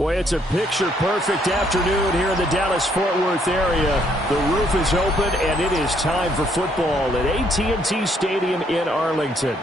Boy, it's a picture-perfect afternoon here in the Dallas-Fort Worth area. The roof is open, and it is time for football at AT&T Stadium in Arlington.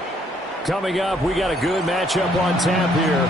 Coming up, we got a good matchup on tap here,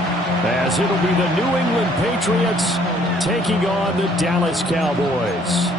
as it'll be the New England Patriots taking on the Dallas Cowboys.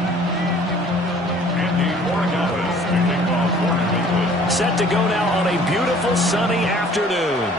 Set to go now on a beautiful sunny afternoon.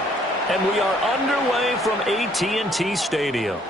And we are underway from AT&T Stadium.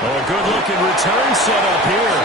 Oh, a good-looking return set up here.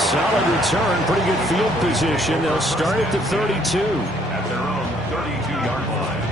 Solid return, pretty good field position. They'll start at the 32. At their own 32-yard line.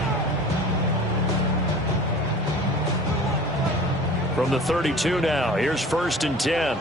From the 32 now, here's 1st and 10.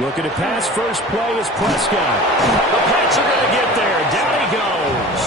Looking to pass, first play is Prescott. The Pats are going to get there. Down he goes.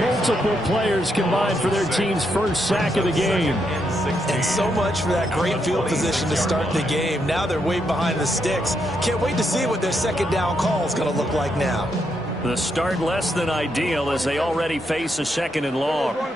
Multiple players combined for their team's first sack of the game. And so much for that great field position to start the game. Now they're way behind the sticks. Can't wait to see what their second down call is going to look like now. The start less than ideal as they already face a 2nd and long. A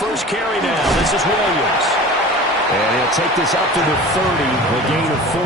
first carry now. This is Williams. And he'll take this up to the 30, a gain of 4.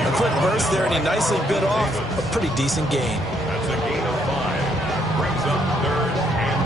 A quick burst there, and he nicely bit off a pretty decent gain. That's a gain of 5. Brings up 3rd and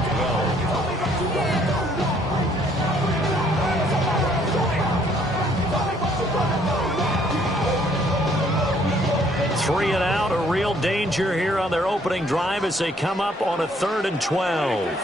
12. 3 and out, a real danger here on their opening drive as they come up on a 3rd and 12.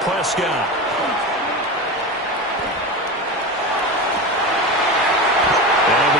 Prescott.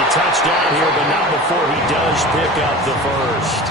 Touchdown here, but not before he does pick up the first.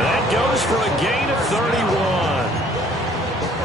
That goes for a gain of 31.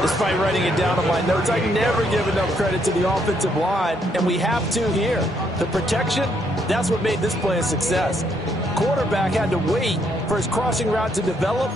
Despite writing it down on my notes, I never give enough credit to the offensive line, and we have to here. The protection, that's what made this play a success. Quarterback had to wait for his crossing route to develop,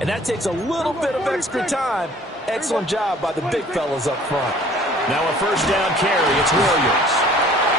and that takes a little bit of extra time. Excellent job by the big fellas up front. Now a first down carry, it's Williams.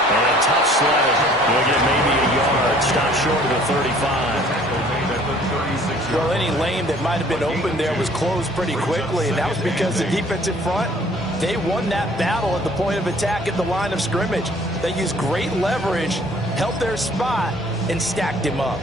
And a tough sledding. He'll get maybe a yard. Stop short of the 35. Well, any lane that might have been open there was closed pretty quickly, and that was because the defensive front, they won that battle at the point of attack at the line of scrimmage. They used great leverage, held their spot, and stacked him up.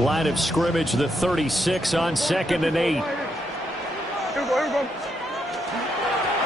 Line of scrimmage, the 36 on 2nd and 8.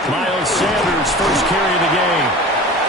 Miles Sanders, first carry of the game.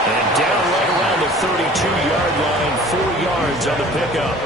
And down right around the 32-yard line, 4 yards on the pickup.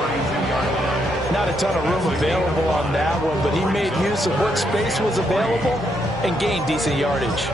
Not a ton of room available on that one, but he made use of what space was available and gained decent yardage.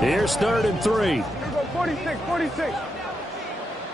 Here's 3rd and 3. 46.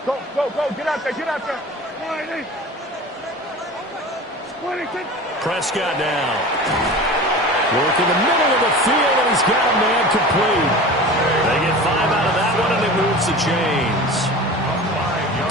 Go, get out there. 26. Prescott now. Work in the middle of the field, and he's got a man complete. They get 5 out of that one, and it moves the chains.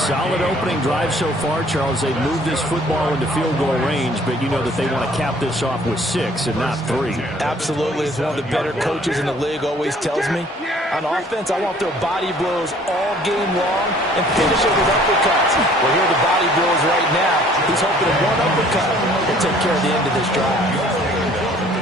Solid opening drive so far, Charles. They've moved this football into field goal range, but you know that they want to cap this off with 6 and not 3. Absolutely. As one of the better coaches in the league always tells me, on offense, I want their body blows all game long and finish it with uppercuts. Well, here are the body blows right now. He's hoping that one uppercut will take care of the end of this drive.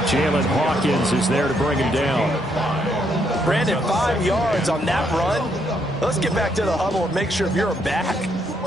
Jalen Hawkins is there to bring him down. Brandon, 5 yards on that run. Let's get back to the huddle and make sure if you're a back,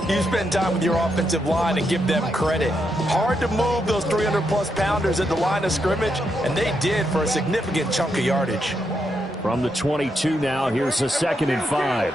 you spend time with your offensive line and give them credit. Hard to move those 300-plus pounders at the line of scrimmage, and they did for a significant chunk of yardage. From the 22 now, here's the 2nd and 5.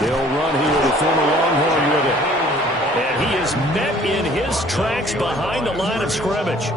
They'll run here, the former Longhorn with it. And he is met in his tracks behind the line of scrimmage.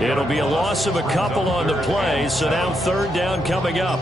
It'll be a loss of a couple on the play, so now 3rd down coming up.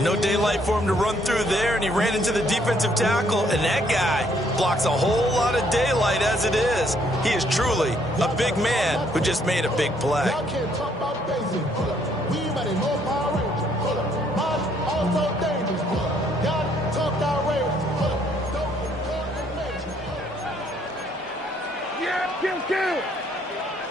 No daylight for him to run through there, and he ran into the defensive tackle, and that guy blocks a whole lot of daylight as it is. He is truly a big man who just made a big play.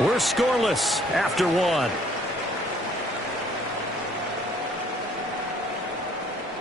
We're scoreless after one.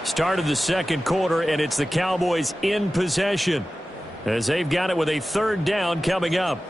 Start of the second quarter, and it's the Cowboys in possession as they've got it with a third down coming up.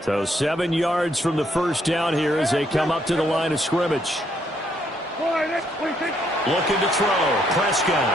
So 7 yards from the first down here as they come up to the line of scrimmage. Looking to throw. Prescott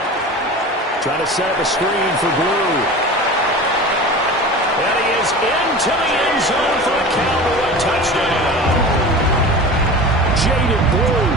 trying to set up a screen for Blue. And he is into the end zone for a Cowboy touchdown. Jaden Blue,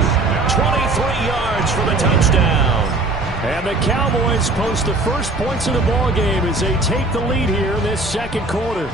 23 yards for the touchdown. And the Cowboys post the first points of the ballgame as they take the lead here in this second quarter.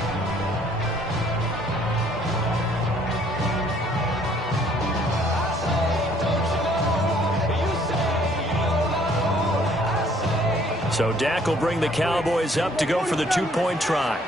So Dak will bring the Cowboys up to go for the two-point try.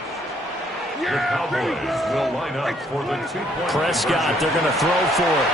The Cowboys will line up for the 2-point. Prescott, they're going to throw for it.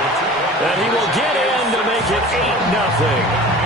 And he will get in to make it 8-0.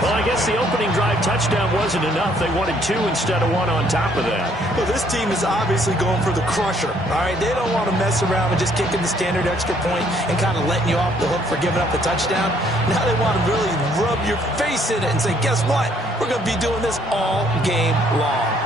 Well, I guess the opening drive touchdown wasn't enough. They wanted 2 instead of 1 on top of that. Well, this team is obviously going for the crusher. All right, they don't want to mess around with just kicking the standard extra point and kind of letting you off the hook for giving up the touchdown. Now they want to really rub your face in it and say, guess what? We're going to be doing this all game long.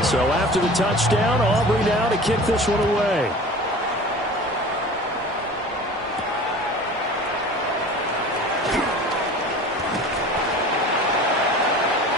So after the touchdown, Aubrey now to kick this one away.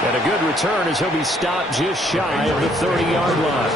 And a good return as he'll be stopped just shy of the 30-yard line.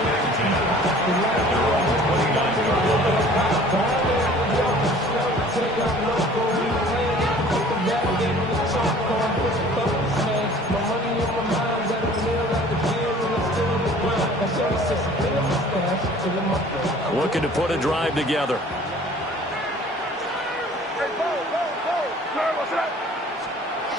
Looking to put a drive together.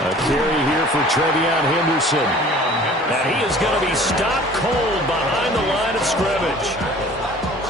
A carry here for Trevion Henderson. And he is going to be stopped cold behind the line of scrimmage.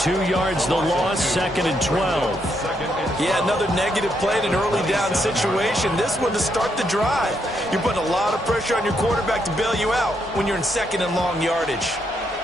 2 yards the loss, 2nd and 12. Yeah, another negative play in an early down situation. This one to start the drive. You're putting a lot of pressure on your quarterback to bail you out when you're in 2nd and long yardage.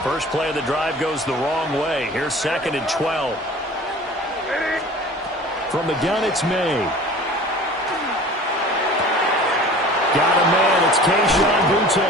First play of the drive goes the wrong way. Here's 2nd and 12. From the gun, it's May. Got a man, it's Kayshon Boutte.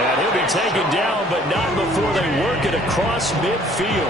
And he'll be taken down, but not before they work it across midfield.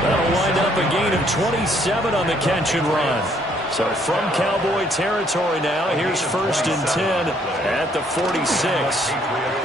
That'll wind up a gain of 27 on the catch and run. So from Cowboy territory now, here's 1st and 10 at the 46.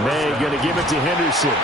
May going to give it to Henderson.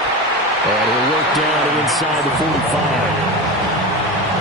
And he'll work down inside the 45.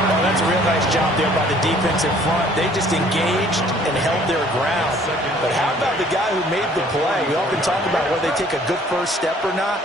Well, that's a real nice job there by the defensive front. They just engaged and held their ground. But how about the guy who made the play? We often talk about whether they take a good first step or not.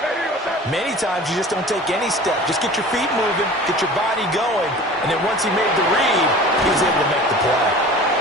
Many times you just don't take any step. Just get your feet moving, get your body going, and then once he made the read, he was able to make the play.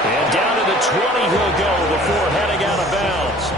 And down to the 20 he'll go before heading out of bounds.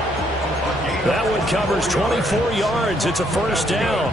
That one covers 24 yards. It's a first down.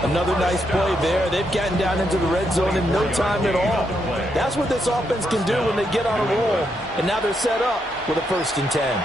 Another nice play there. They've gotten down into the red zone in no time at all. That's what this offense can do when they get on a roll. And now they're set up with a 1st and 10.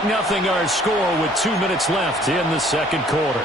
8-0 our score with 2 minutes left in the second quarter.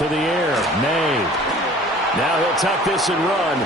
To the air, May. Now he'll tuck this and run.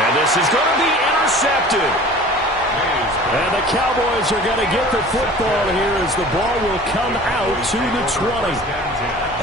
And this is going to be intercepted. And the Cowboys are going to get the football here as the ball will come out to the 20.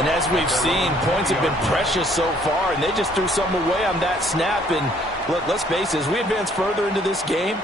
And as we've seen, points have been precious so far, and they just threw something away on that snap. And look, let's face it, as we advance further into this game,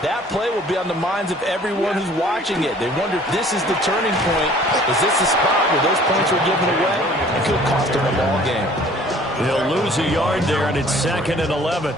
that play will be on the minds of everyone who's watching it. They wonder if this is the turning point. Is this the spot where those points were given away? It could cost them a ball game. They'll lose a yard there, and it's 2nd and 11.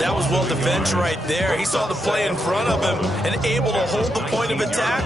That was well defense right there. He saw the play in front of him and able to hold the point of attack.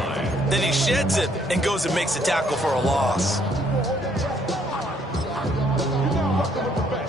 Then he sheds it and goes and makes a tackle for a loss.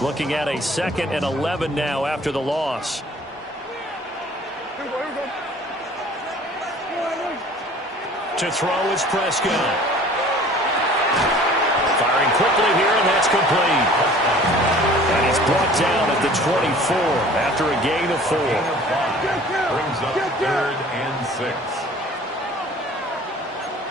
Looking at a 2nd and 11 now after the loss. To throw is Prescott. Firing quickly here, and that's complete. And he's brought down at the 24 after a gain of 4. Brings up 3rd and 6.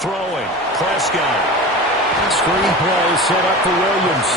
Throwing, Prescott. Screenplay set up for Williams.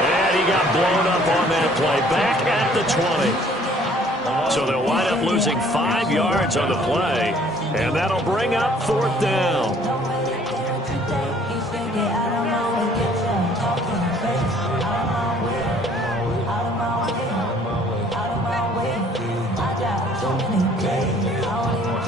And he got blown up on that play. Back at the 20. So they'll wind up losing 5 yards on the play. And that'll bring up 4th down.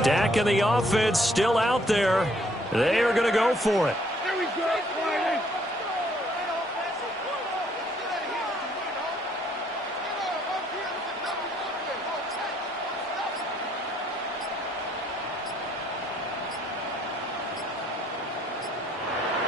Dak and the offense still out there. They are going to go for it. There we go.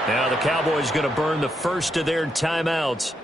Now the Cowboys going to burn the first of their timeouts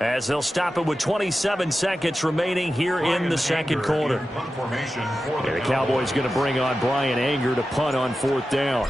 as they'll stop it with 27 seconds remaining here in the second quarter. And the Cowboys going to bring on Brian Anger to punt on 4th down.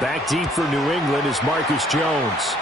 Back deep for New England is Marcus Jones.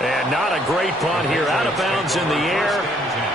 And not a great punt here. Out of bounds in the air.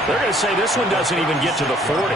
They're going to say this one doesn't even get to the 40.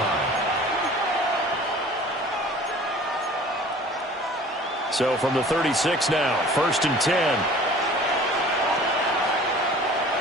So from the 36 now, 1st and 10.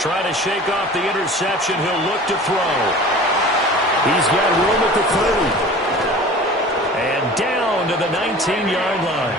Trying to shake off the interception. He'll look to throw. He's got room at the 30. And down to the 19-yard line.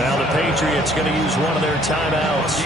Now the Patriots going to use one of their timeouts.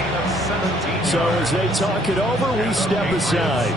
So as they talk it over, we step aside.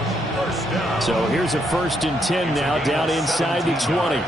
So here's a 1st and 10 now, down inside the 20.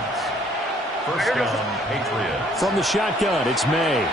First down, Patriots. From the shotgun, it's May.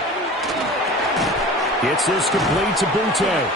Gets this complete to Butte.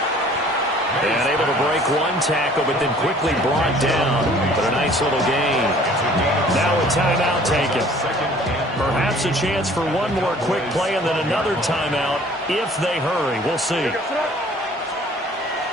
And able to break one tackle, but then quickly brought down. But a nice little gain. Now a timeout taken. Perhaps a chance for one more quick play and then another timeout if they hurry. We'll see.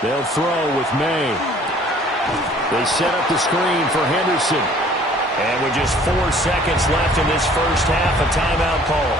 They'll throw with May. They set up the screen for Henderson. And with just 4 seconds left in this first half, a timeout call.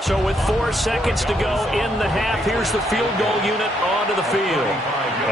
So with 4 seconds to go in the half, here's the field goal unit onto the field.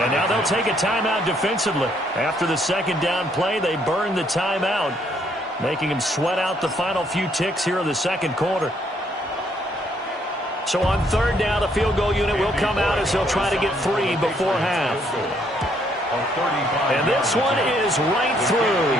And now they'll take a timeout defensively. After the second down play, they burn the timeout, making them sweat out the final few ticks here in the second quarter. So on 3rd down, the field goal unit will come out as they'll try to get 3 before half. And this one is right through.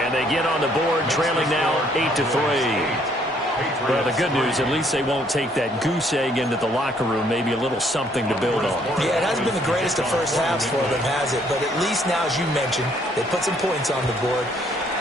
And they get on the board, trailing now 8-3. Well, the good news, at least they won't take that goose egg into the locker room. Maybe a little something to build on. Yeah, it hasn't been the greatest of first halves for them, has it? But at least now, as you mentioned, they put some points on the board.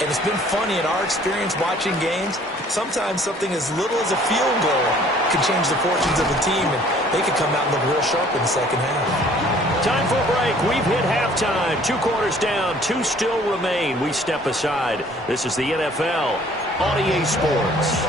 And it's been funny in our experience watching games. Sometimes something as little as a field goal can change the fortunes of a team, and they could come out and look real sharp in the second half. Time for a break. We've hit halftime. 2 quarters down. 2 still remain. We step aside. This is the NFL on EA Sports.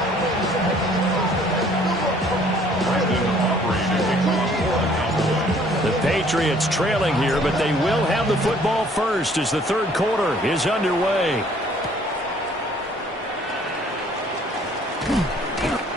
The Patriots trailing here, but they will have the football first as the third quarter is underway.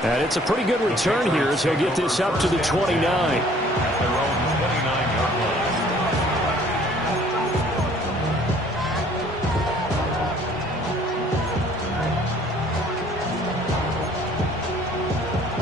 And it's a pretty good return here as he'll get this up to the 29. Their own 29-yard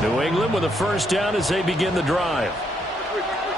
line. New England with a first down as they begin the drive.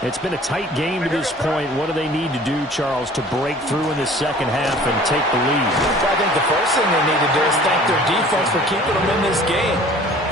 It's been a tight game to this point. What do they need to do, Charles, to break through in the second half and take the lead? I think the first thing they need to do is thank their defense for keeping them in this game.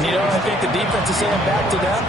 You know, I think the defense is saying back to them,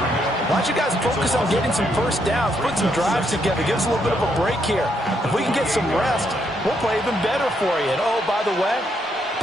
why don't you guys focus on getting some first downs, put some drives together, give us a little bit of a break here. If we can get some rest, we'll play even better for you. And, oh, by the way,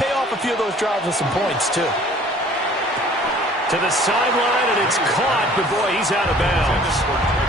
pay off a few of those drives with some points, too. To the sideline, and it's caught, but, boy, he's out of bounds.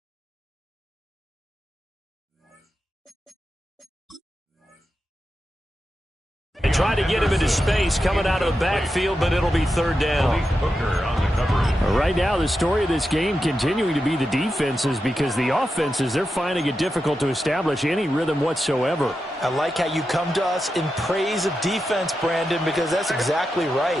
Trying to get him into space coming out of the backfield, but it'll be third down. Hooker on the coverage. Right now, the story of this game continuing to be the defenses, because the offenses, they're finding it difficult to establish any rhythm whatsoever. I like how you come to us in praise of defense, Brandon, because that's exactly right.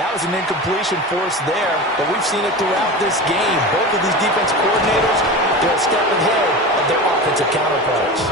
That was an incompletion force there, but we've seen it throughout this game. Both of these defense coordinators, they're a step ahead of their offensive counterparts.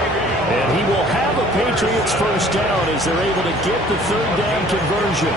And he will have a Patriots first down as they're able to get the third down conversion.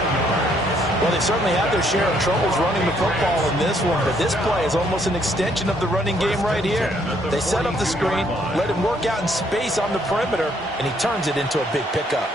Well, they certainly had their share of troubles running the football in this one, but this play is almost an extension of the running game right here. They set up the screen, let him work out in space on the perimeter, and he turns it into a big pickup.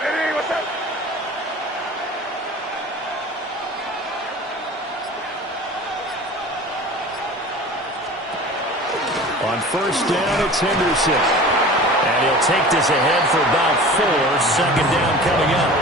Hey, what's up? On first down, it's Henderson. And he'll take this ahead for about 4. Second down coming up.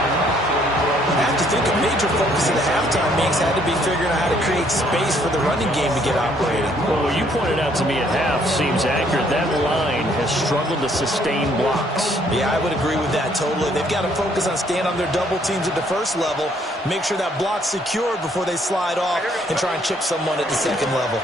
I have to think a major focus of the halftime mix had to be figuring out how to create space for the running game to get operating. Well, what you pointed out to me at half seems accurate. That line has struggled to sustain blocks. Yeah, I would agree with that totally. They've got to focus on staying on their double teams at the first level, make sure that block's secured before they slide off and try and chip someone at the second level.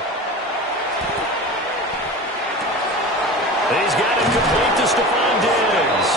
He's got it complete to Stephon Diggs.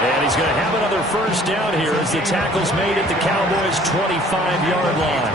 And he's going to have another first down here as the tackle's made at the Cowboys' 25-yard line.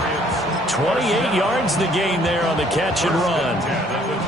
28 yards the gain there on the catch and run.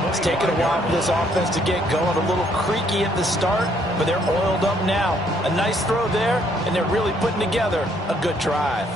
It's taken a while for this offense to get going. A little creaky at the start, but they're oiled up now. A nice throw there, and they're really putting together a good drive.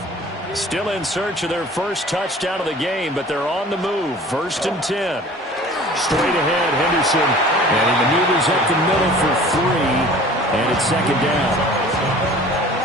Still in search of their first touchdown of the game, but they're on the move. First and 10. Straight ahead, Henderson. And he maneuvers up the middle for 3. And it's second down.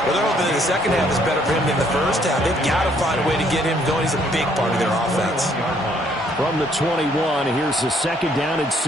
Well, they're hoping that the second half is better for him than the first half. They've got to find a way to get him going. He's a big part of their offense. From the 21, here's the second down and 6.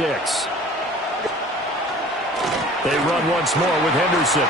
They run once more with Henderson.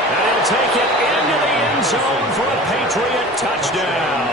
And he'll take it into the end zone for a Patriot touchdown.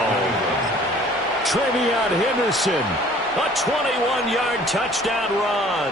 Trevion Henderson, a 21-yard touchdown run.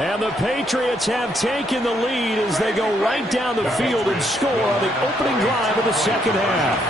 And the Patriots have taken the lead as they go right down the field and score on the opening drive of the second half.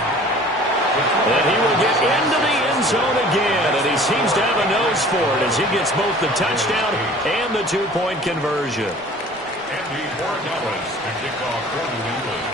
And he will get into the end zone again, and he seems to have a nose for it as he gets both the touchdown and the two-point conversion. Andy Borregales to kick off for New England.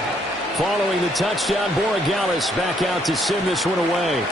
Following the touchdown, Borregales back out to send this one away.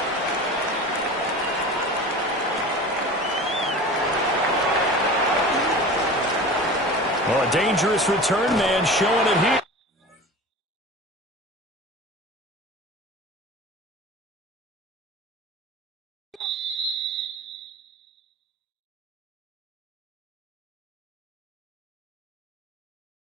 Well, a dangerous return man showing it here.